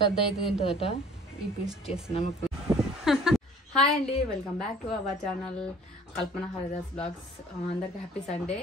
శ్రద్ధ అయితే తింటుందట. ఈ పీస్ చేస్తున్నాం ఇప్పుడు. హాయ్ అండి, welcome back to our channel Kalpana Haridas blogs. అందరికీ హ్యాపీ సండే.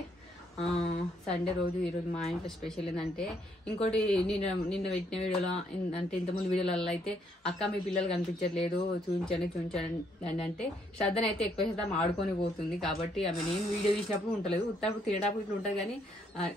సండే రోజు ఈరోజు మా ఇంట్లో స్పెషల్ ఏంటంటే, ఇంకోటి నిన్న పెట్టిన వీడియోలో అంటే ఇంతకుముందు వీడియోలలో అయితే అక్క మీ పిల్లలు కనిపించట్లేదు చూపించండి అంటే శ్రద్ధనైతే ఎక్కువ శాతం ఆడుకొని పోతుంది. కాబట్టి ఆమె నేను వీడియో తీసినప్పుడు ఉండలేదు, ఉత్తప్పుడు తినడానికి ఇట్లా ఉంటుంది. కానీ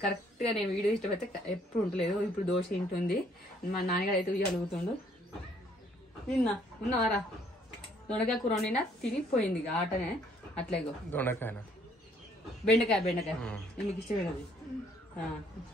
కరెక్ట్గా నేను వీడియో తీసినప్పుడు అయితే ఎప్పుడు ఉండలేదు. ఇప్పుడు దోశ తింటుంది. మా నాన్నగారు అయితే అలుగుతుండు. నిన్న ఉన్నారా దొండకాయ కూర వండినా తినిపోయింది ఆటనే. అట్లేగో బెండకాయ నీకు ఇష్టమైనది.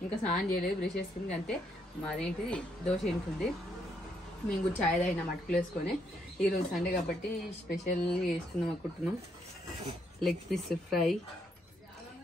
ఇంకా స్నానం చేయలేదు, బ్రష్ చేసుకుంది అంతే. మాదేంటిది దోశ తింటుంది. మేము కూడా చాయ్ తాగినా మటుకులు వేసుకొని. ఈరోజు సండే కాబట్టి స్పెషల్ వేసుకుందాం అనుకుంటున్నాం. లెగ్ పీస్ ఫ్రై,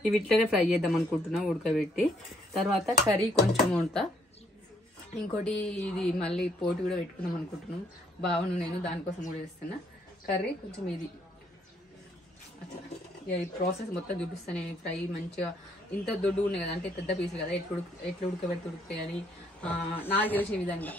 ఇవి ఇట్లనే ఫ్రై చేద్దాం అనుకుంటున్నాం ఉడకబెట్టి. తర్వాత కర్రీ కొంచెం వండుతా. ఇంకోటి ఇది మళ్ళీ పోటీ కూడా పెట్టుకుందాం అనుకుంటున్నాం. బావను నేను దానికోసం కూడా చేస్తున్నా. కర్రీ కొంచెం ఇది అట్లా ఈ ప్రాసెస్ మొత్తం చూపిస్తాను నేను. ఫ్రై మంచిగా ఇంత దొడ్డు ఉన్నాయి కదా, అంటే పెద్ద పీసులు కదా, ఎట్లా ఉడకబెట్టి ఉడుకుతాయి అని నాకు తెలిసిన విధంగా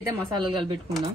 అయితే మసాలాలు కలిపెట్టుకుందాం.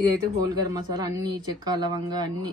ఇదైతే హోల్ గరం మసాలా, అన్ని చెక్క లవంగ అన్ని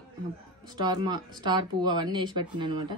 స్టార్ పువ్వు అవన్నీ వేసి పెట్టిన అనమాట.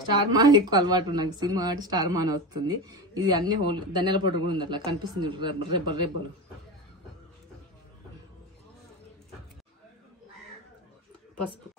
స్టార్ మా ఎక్కువ అలవాటు నాకు, సినిమా కాబట్టి స్టార్ మా అని వస్తుంది. ఇది అన్ని హోల్ ధనియాల పౌడర్ కూడా ఉంది, అట్లా కనిపిస్తుంది రెబ్బలు. పసుపు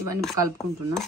ఇవన్నీ కలుపుకుంటున్నా.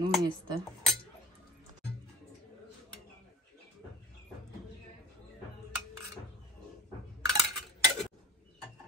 నూనె వేస్తా.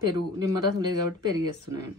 పెరుగు, నిమ్మరసం లేదు కాబట్టి పెరుగు వేస్తున్నాను.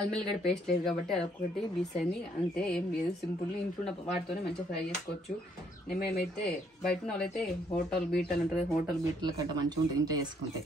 అల్లిగడ్డ పేస్ట్ లేదు కాబట్టి అదొకటి బీస్ అయింది అంతే, ఏం లేదు. సింపుల్ ఇంట్లో ఉన్న వాటితోనే మంచిగా ఫ్రై చేసుకోవచ్చు. మేమైతే బయట ఉన్న వాళ్ళైతే హోటల్ బీటలు ఉంటుంది, హోటల్ బీటల కంటే మంచిగా ఉంటుంది ఇంట్లో చేసుకుంటే.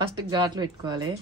ఫస్ట్ ఘాట్లు పెట్టుకోవాలి.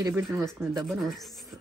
ఇడిపెట్టిన వస్తుంది దెబ్బన వస్తుంది.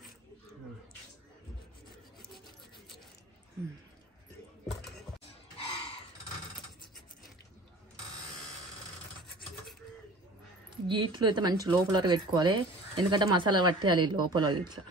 గీట్లు అయితే మంచి లోపల పెట్టుకోవాలి, ఎందుకంటే మసాలా పట్టేయాలి లోపల. ఇట్లా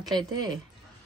అట్లయితే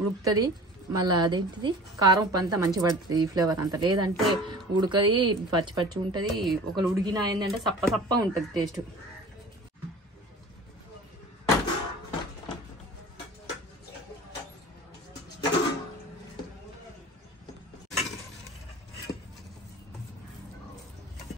ఉడుకుతుంది. మళ్ళీ అదేంటిది కారం ఉప్పు అంతా మంచిగా పడుతుంది, ఈ ఫ్లేవర్ అంతా. లేదంటే ఉడకది, పచ్చి ఉంటుంది. ఒకళ్ళు ఉడికినా ఏంటంటే సప్ప ఉంటుంది టేస్ట్.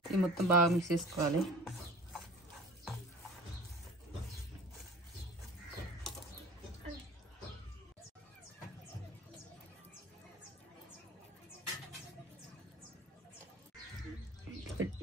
ఇది మొత్తం బాగా మిక్స్ చేసుకోవాలి.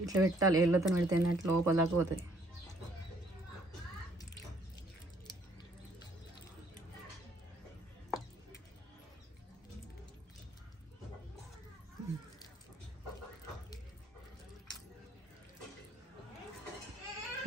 ఇట్లా పెట్టాలి, ఎల్లతో పెడితే అట్లా లోపల దాకా పోతుంది.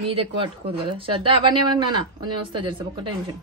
మీద ఎక్కువ పట్టుకోదు కదా శ్రద్ధ. అవన్నీ ఏమన్నా నాన్న నేను వస్తా తెలుసా, ఒక్కటే నిమిషం.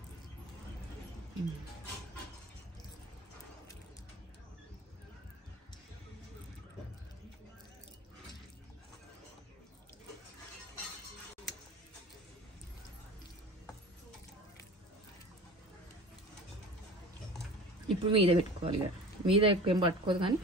ఇప్పుడు మీద పెట్టుకోవాలి కదా, మీద ఎక్కువ ఏం పట్టుకోదు కానీ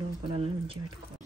లోపల నుంచి పెట్టుకోవాలి.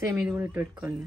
సేమ్ ఇది కూడా ఇటు పెట్టుకోవాలి.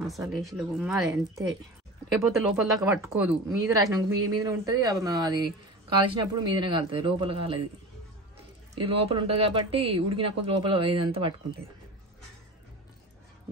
మసాలా వేసి గుమ్మాలి అంతే, లేకపోతే లోపల దాకా పట్టుకోదు. మీద రాసినాక మీద ఉంటుంది, అది కాల్చినప్పుడు మీదనే కాలుతుంది, లోపల కాలది. ఇది లోపల ఉంటుంది కాబట్టి ఉడికిన కొద్ది లోపల ఇదంతా పట్టుకుంటుంది.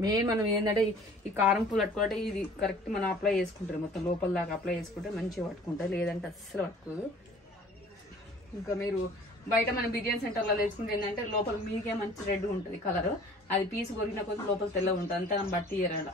మెయిన్ మనం ఏంటంటే ఈ కారం పూలు పట్టుకుంటే ఇది కరెక్ట్ మనం అప్లై చేసుకుంటారు, మొత్తం లోపల దాకా అప్లై చేసుకుంటే మంచిగా పట్టుకుంటుంది, లేదంటే అస్సలు పట్టుకోదు. ఇంకా మీరు బయట మనం బిర్యానీ సెంటర్లో తెచ్చుకుంటే ఏంటంటే లోపల మీకే మంచి రెడ్ ఉంటుంది కలర్, అది పీసు కొరికిన కొద్ది లోపల తెల్లగా ఉంటుంది, అంతా బట్టి ఇయ్యరాడ.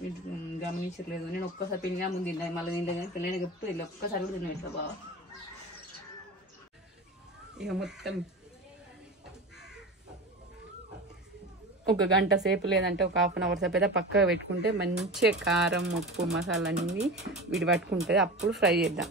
మీరు గమనించట్లేదు, నేను ఒక్కసారి పినిగా ముందు తిన్నాను, మళ్ళీ తింటే కానీ పిల్లని ఎప్పుడు ఇలా ఒక్కసారి కూడా తిన్నాను ఇట్లా బాగా. ఇక మొత్తం ఒక గంట సేపు లేదంటే ఒక హాఫ్ అన్ అవర్ సేపు అయితే పక్కగా పెట్టుకుంటే మంచిగా కారం ఉప్పు మసాలా అన్నీ వీటి పట్టుకుంటుంది. అప్పుడు ఫ్రై చేద్దాం.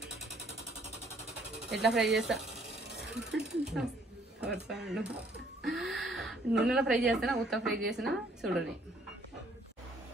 ఎట్లా ఫ్రై చేస్తా, నూనెలో ఫ్రై చేస్తానా ఉత్త ఫ్రై చేసినా చూడండి.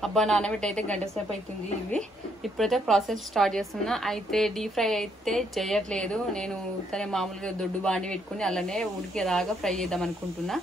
అబ్బా నానబెట్టి అయితే గంట సేపు అవుతుంది. ఇవి ఇప్పుడైతే ప్రాసెస్ స్టార్ట్ చేస్తున్నా. అయితే డీప్ ఫ్రై అయితే చేయట్లేదు నేను, తనే మామూలుగా దొడ్డు బాండి పెట్టుకుని అలానే ఉడికేదాకా ఫ్రై చేద్దాం అనుకుంటున్నా.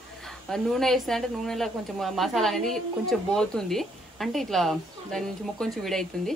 నూనె వేస్తుందంటే నూనెలో కొంచెం మసాలా అనేది కొంచెం పోతుంది, అంటే ఇట్లా దాని నుంచి కొంచెం విడవుతుంది.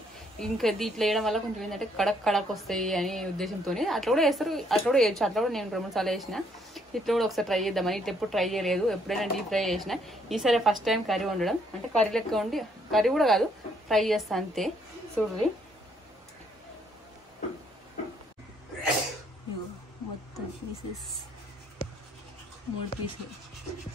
ఇంకా ఇట్లా వేయడం వల్ల కొంచెం ఏంటంటే కడక్ వస్తాయి అనే ఉద్దేశంతో అట్లా కూడా వేస్తారు, అట్లా కూడా వేయచ్చు. అట్లా కూడా నేను 2-3 సార్లు వేసిన. ఇట్లా కూడా ఒకసారి ట్రై చేద్దామని, ఇట్లా ఎప్పుడు ట్రై చేయలేదు, ఎప్పుడైనా డీప్ ఫ్రై చేసిన. ఈసారి ఫస్ట్ టైం కర్రీ వండడం, అంటే కర్రీ లెక్క వండి, కర్రీ కూడా కాదు ఫ్రై చేస్తా అంతే. చూడండి మొత్తం పీసెస్ 3 పీసులు.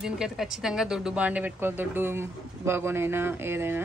దీనికైతే ఖచ్చితంగా దొడ్డు బాండే పెట్టుకోవాలి, దొడ్డు బాగోనైనా ఏదైనా.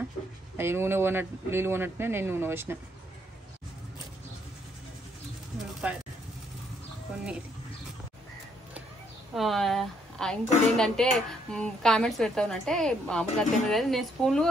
అవి నూనె పోనట్టు నీళ్ళు పోనట్టునే నేను నూనె పోసిన. కొన్ని ఇంకోటి ఏంటంటే కామెంట్స్ పెడతానంటే మామూలుగా అర్థం లేదు, నేను స్పూన్లు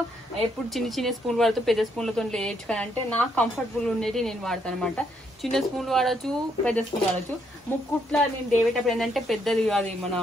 ఎప్పుడు చిన్న స్పూన్లు వాడుతూ పెద్ద స్పూన్లతో వేయచ్చు కానీ అంటే నాకు కంఫర్టబుల్ ఉండేది నేను వాడతాను అనమాట. చిన్న స్పూన్లు వాడచ్చు, పెద్ద స్పూన్లు వాడచ్చు. ముక్కుట్లా నేను దేవేటప్పుడు ఏంటంటే పెద్దది అది మన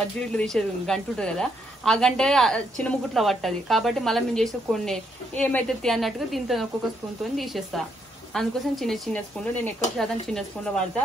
బజ్జీట్లు తీసేది గంట ఉంటుంది కదా, ఆ గంట చిన్న ముక్కుట్లో పట్టది కాబట్టి మళ్ళీ మేము చేసే కొన్ని ఏమైతే అన్నట్టుగా దీంతో ఒక్కొక్క స్పూన్తో తీసేస్తా. అందుకోసం చిన్న స్పూన్లు నేను ఎక్కువ శాతం చిన్న స్పూన్లో వాడతా.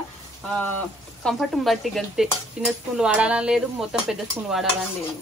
కంఫర్ట్ బట్టి గంతే, చిన్న స్పూన్లు వాడాలని లేదు, మొత్తం పెద్ద స్పూన్లు వాడాలని లేదు,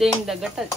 దేనికి తగ్గట్టు అది.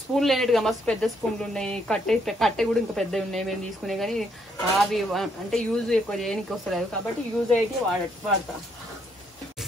స్పూన్లు లేనట్టుగా మస్తు పెద్ద స్పూన్లు ఉన్నాయి, కట్టె కూడా ఇంకా పెద్దవి ఉన్నాయి మేము తీసుకునే, కానీ అవి అంటే యూజ్ ఎక్కువ చేయడానికి వస్తలేదు కాబట్టి యూజ్ అయితే వాడతా.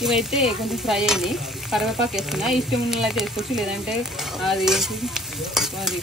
ఇవైతే కొంచెం ఫ్రై అయ్యి కరివేపాకు వేస్తున్నా, ఇష్టం ఉన్న అయితే వేసుకోవచ్చు, లేదంటే అది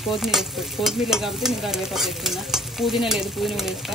కొత్తిమీర వేసుకోవచ్చు. కొత్తిమీర కాబట్టి నేను కరివేపాకు వేస్తున్నా, పుదీనా లేదు పుదీనా వేస్తా.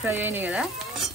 ఫ్రై అయినాయి కదా,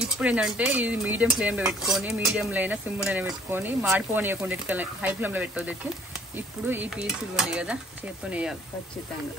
ఇప్పుడు ఏంటంటే ఇది మీడియం ఫ్లేమ్లో పెట్టుకొని, మీడియంలో అయినా సిమ్లో అయినా పెట్టుకొని మాడిపోనియకుండా ఇట్లా హై ఫ్లేమ్లో పెట్టొద్దు. ఇప్పుడు ఈ పీసులు ఉన్నాయి కదా చేత్తోనే వేయాలి ఖచ్చితంగా.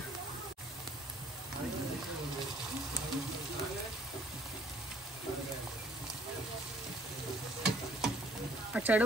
అటు సైడ్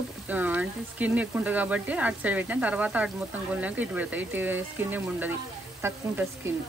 అంటే స్కిన్ ఎక్కువ ఉంటుంది కాబట్టి అటు సైడ్ పెట్టిన తర్వాత అటు మొత్తం కొన్నాక ఇటు పెడతాయి. ఇటు స్కిన్ ఏమి ఉండదు, తక్కువ ఉంటుంది స్కిన్.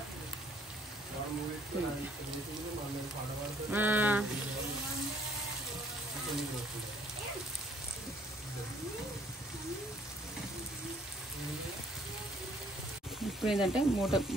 ఇప్పుడు ఏంటంటే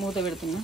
మూత పెడుతున్నా.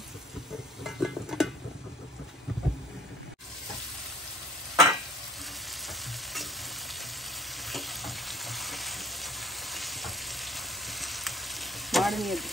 వాడనియద్దు.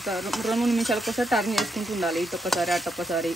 ఇంకా 2-3 నిమిషాలకు ఒకసారి టర్న్ చేసుకుంటూ ఉండాలి, ఇటు ఒక్కసారి అటు ఒక్కసారి.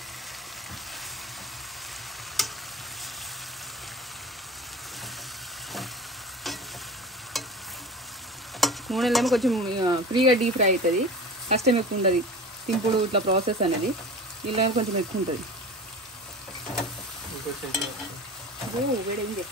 నూనెలేమో కొంచెం ఫ్రీగా డీప్ ఫ్రై అవుతుంది, కష్టం ఎక్కువ ఉండదు తింపుడు ఇట్లా ప్రాసెస్ అనేది. ఇలా కొంచెం ఎక్కువ ఉంటుంది. వేడేంది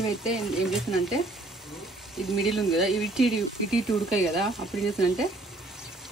ఇవైతే ఏం చేస్తానంటే ఇది మిడిల్ ఉంది కదా, ఇవి ఇటు ఉడకాయి కదా, అప్పుడు ఏం చేస్తానంటే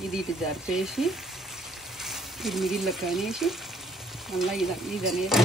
ఇది ఇటు జరిపేసి ఇది మిడిల్లోకి అనేసి మళ్ళీ ఇది అనేది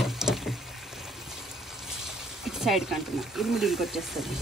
ఇటు సైడ్కి అంటున్నా, ఇది మిడిల్కి వచ్చేస్తుంది.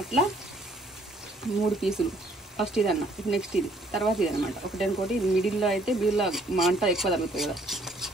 అట్లా 3 పీసులు, ఫస్ట్ ఇది అన్న, ఇప్పుడు నెక్స్ట్ ఇది, తర్వాత ఇది అనమాట. ఒకటి ఇది మిడిల్లో అయితే మిడిల్లో మంట ఎక్కువ తగ్గుతుంది కదా,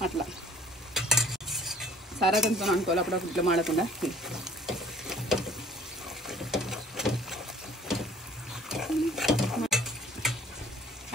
అట్లా సారాకంతో అనుకోవాలి. అప్పుడప్పుడు ఇట్లా మాడకుండా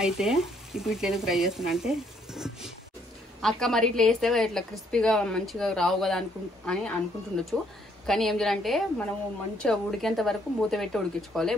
అయితే ఇప్పుడు ఇట్లా ఏదో ఫ్రై చేస్తున్నా అంటే అక్క మరి ఇట్లా వేస్తే ఇట్లా క్రిస్పీగా మంచిగా రావు కదా అని అనుకుంటుండొచ్చు. కానీ ఏం చేయాలంటే మనము మంచిగా ఉడికేంత వరకు మూత పెట్టి ఉడికించుకోవాలి.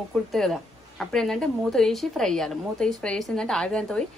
ముక్కు ఉడుకుతుంది కదా, అప్పుడు ఏంటంటే మూత తీసి ఫ్రై చేయాలి. మూత తీసి ఫ్రై చేసిందంటే ఆవిరంతా పోయి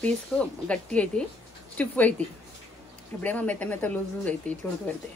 పీస్కు గట్టిగా అవుతాయి, స్టిఫ్ అవుతాయి. ఇప్పుడేమో మెత్త లూజ్ అవుతాయి ఇట్లా ఉడకబెడితే.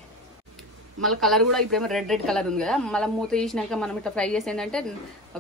మళ్ళీ కలర్ కూడా ఇప్పుడేమో రెడ్ కలర్ ఉంది కదా, మళ్ళీ మూత తీసినాక మనం ఇట్లా ఫ్రై చేసి ఏంటంటే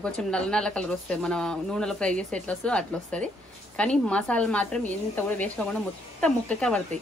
కొంచెం నల్ల కలర్ వస్తుంది. మన నూనెలో ఫ్రై చేస్తే ఎట్లా వస్తుందో అట్లా వస్తుంది. కానీ మసాలా మాత్రం ఎంత కూడా వేస్ట్ కాకుండా మొత్తం ముక్కకే పడతాయి.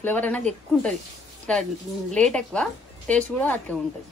ఫ్లేవర్ అనేది ఎక్కువ ఉంటుంది, ఇట్లా లేట్ ఎక్కువ, టేస్ట్ కూడా అట్లా ఉంటుంది.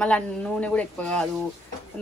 మళ్ళీ నూనె కూడా ఎక్కువ కాదు,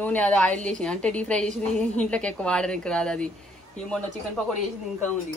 నూనె అది ఆయిల్ చేసి అంటే డీప్ ఫ్రై చేసింది ఇంట్లోకి ఎక్కువ వాడడానికి రాదు. అది ఈ మొన్న చికెన్ పకోడీ చేసింది ఇంకా ఉంది,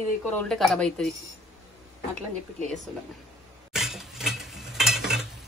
ఇది ఎక్కువ రోజులంటే ఖరాబ్ అవుతుంది. అట్లా అని చెప్పి ఇట్లా చేస్తున్నాం.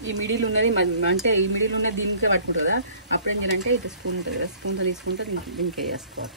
ఈ మిడిల్ ఉన్నది అంటే ఈ మిడిల్ ఉన్నది దీనికే పట్టుకుంటుంది కదా, అప్పుడు ఏం చేయాలంటే ఇట్లా స్పూన్ ఉంటుంది కదా, స్పూన్తో తీసుకుంటే దీనికి వేసుకోవాలి.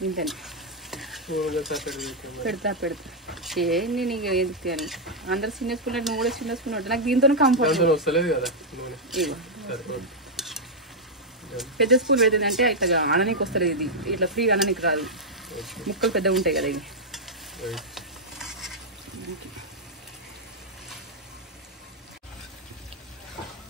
దీంట్లో పెడతా ఏంటి నీకు ఎందుకు అని అందరు చిన్న స్పూన్ అంటే నువ్వు కూడా చిన్న స్పూన్ ఉంటుంది. నాకు దీంతో కంఫర్ట్. పెద్ద స్పూన్ పెడుతుంది అంటే ఇట్లా అననీకి వస్తుంది, ఇది ఇట్లా ఫ్రీగా అననీకి రాదు, ముక్కలు పెద్దగా ఉంటాయి కదా. ఇది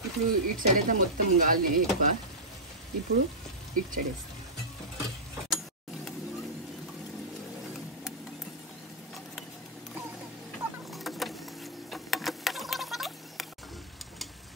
ఇప్పుడు ఇటు సైడ్ అయితే మొత్తం గాలి ఎక్కువ, ఇప్పుడు ఇటు సైడ్ వేస్తాం.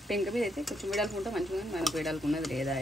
పెంక మీద అయితే కొంచెం వేడాలుకుంటే మంచిగా, మనకు వేడాలుకున్నది లేదా.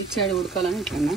ఇటు సైడ్ ఉడకాలని ఇట్లన్నా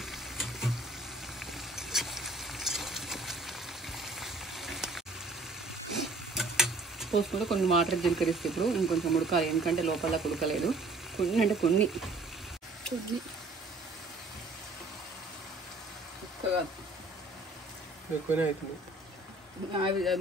పోసుకుంటే కొన్ని వాటర్ జీలకరిస్తే ఇప్పుడు ఇంకొంచెం ఉడకాలి, ఎందుకంటే లోపల ఉడకలేదు. కొన్ని అంటే కొన్ని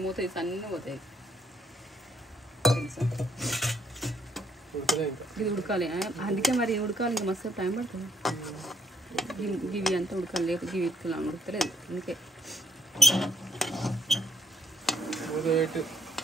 మూత తీసి అన్నీ పోతాయి తెలుసా. ఇది ఉడకాలి, అందుకే మరి ఉడకాలి, ఇంకా మస్తు టైం పడుతుంది. గివి అంతా ఉడకాలి, లేకపోతే గివి ఉడకలేదు. అందుకే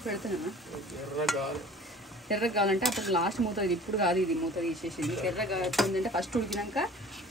పెడతానమ్మా. ఎర్రగా కావాలంటే అప్పుడు లాస్ట్ మూత, ఇప్పుడు కాదు ఇది మూత తీసేసింది. ఎర్రగా వచ్చిందంటే ఫస్ట్ ఉడికినాక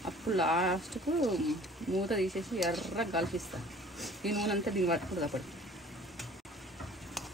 అప్పుడు లాస్ట్కు మూత తీసేసి ఎర్రగా కలిపిస్తాను. ఈ నూనె అంతా దీన్ని పట్టుకుంటుంది. అప్పుడు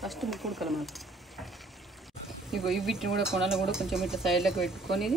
ఫస్ట్ ముక్కు ఉడకాలి మనకు. ఇగో వీటిని కూడా కొనలు కూడా కొంచెం ఇట్లా సైడ్లోకి పెట్టుకొని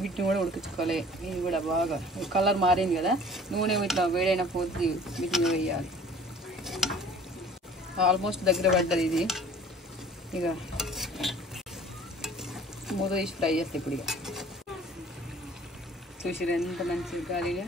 వీటిని కూడా ఉడికించుకోవాలి. ఇది కూడా బాగా కలర్ మారింది కదా, నూనె ఇట్లా వేడైన పోతే వీటిని వేయాలి. ఆల్మోస్ట్ దగ్గర పడ్డది ఇది. ఇక మూత తీసి ఫ్రై చేస్తే ఇప్పుడు ఇక చూసిరు ఎంత మంచిగా గాలిగా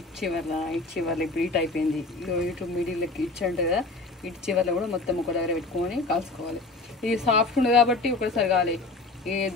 ఇచ్చేవర్లా ఇప్పుడు హీట్ అయిపోయింది. ఇటు మిడిల్కి ఇచ్చి కదా, ఇటు చివర్లో కూడా మొత్తం ఒక దగ్గర పెట్టుకొని కాల్చుకోవాలి. ఇది సాఫ్ట్ ఉంది కాబట్టి ఒకటిసారి కాలి,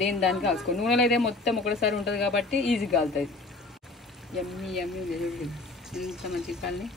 దేని దానికి కాల్చుకోవాలి. నూనెలో అయితే మొత్తం ఒకటిసారి ఉంటుంది కాబట్టి ఈజీగా కాలుతుంది. ఎమ్మి ఎంత మంచిగా కాలి.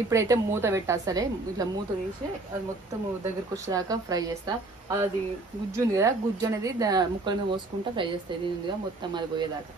ఇప్పుడైతే మూత పెట్టా, సరే ఇట్లా మూత తీసి అది మొత్తం దగ్గరకు వచ్చేదాకా ఫ్రై చేస్తా. అది గుజ్జు ఉంది కదా, గుజ్జు అనేది ముక్కల మీద పోసుకుంటా ఫ్రై చేస్తా. ఇది ఉందిగా మొత్తం అది పోయేదాకా.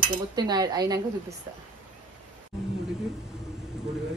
ఓకే, మొత్తం అయినాక చూపిస్తా.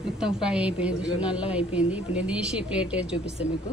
మొత్తం ఫ్రై అయిపోయింది, నల్లగా అయిపోయింది. ఇప్పుడు నేను తీసి ప్లేట్ వేసి చూపిస్తాను మీకు.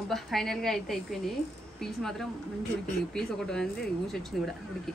అబ్బా ఫైనల్గా అయితే అయిపోయింది. పీస్ మాత్రం మంచి ఉడికింది. పీస్ ఒకటి అనేది ఊసి వచ్చింది కూడా ఉడికి.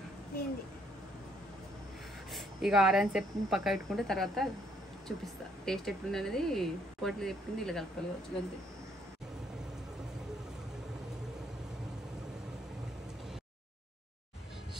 ఇక ఆరాన్ సేపు పక్క పెట్టుకుంటే తర్వాత చూపిస్తా టేస్ట్ ఎట్లుంది అనేది. పోట్లు చెప్పింది ఇలా కలుపుకోవచ్చు అంతే.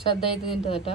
శ్రద్ధ అయితే తింటుందట.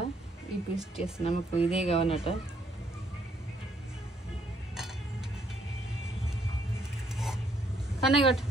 ఈ పీస్ చేస్తున్నాం ఇప్పుడు. ఇదే కావాలట. కన్నయ్య కట్టు.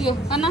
ఇయ్యో కన్నా.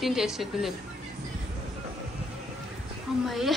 తిని టేస్ట్ చెప్పింది అమ్మాయి.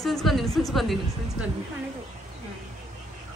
సుంచుకొని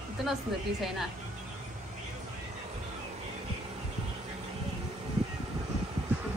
ఇంతనే వస్తుంది పీస్ అయినా.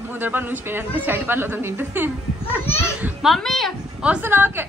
ముందర పని నుంచిపోయినా సైడ్ పనులు అవుతుంది తింటుంది. మమ్మీ వస్తున్నా. ఓకే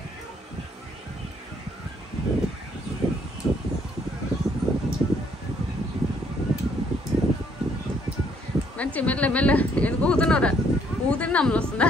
మంచి మెల్ల మెల్ల. ఎందుకు ఊగుతున్నావురా? ఊగుతున్నా అమ్మలు వస్తుందా?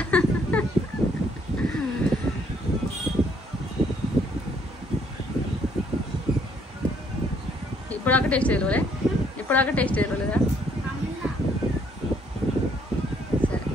ఇప్పుడాక టేస్ట్ చేయలేదా? ఇప్పుడాక టేస్ట్ చేయలేదా? సరే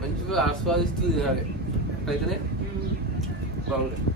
మంచిగా ఆస్వాదిస్తూ తినాలి. అయితేనే బాగుంటుంది.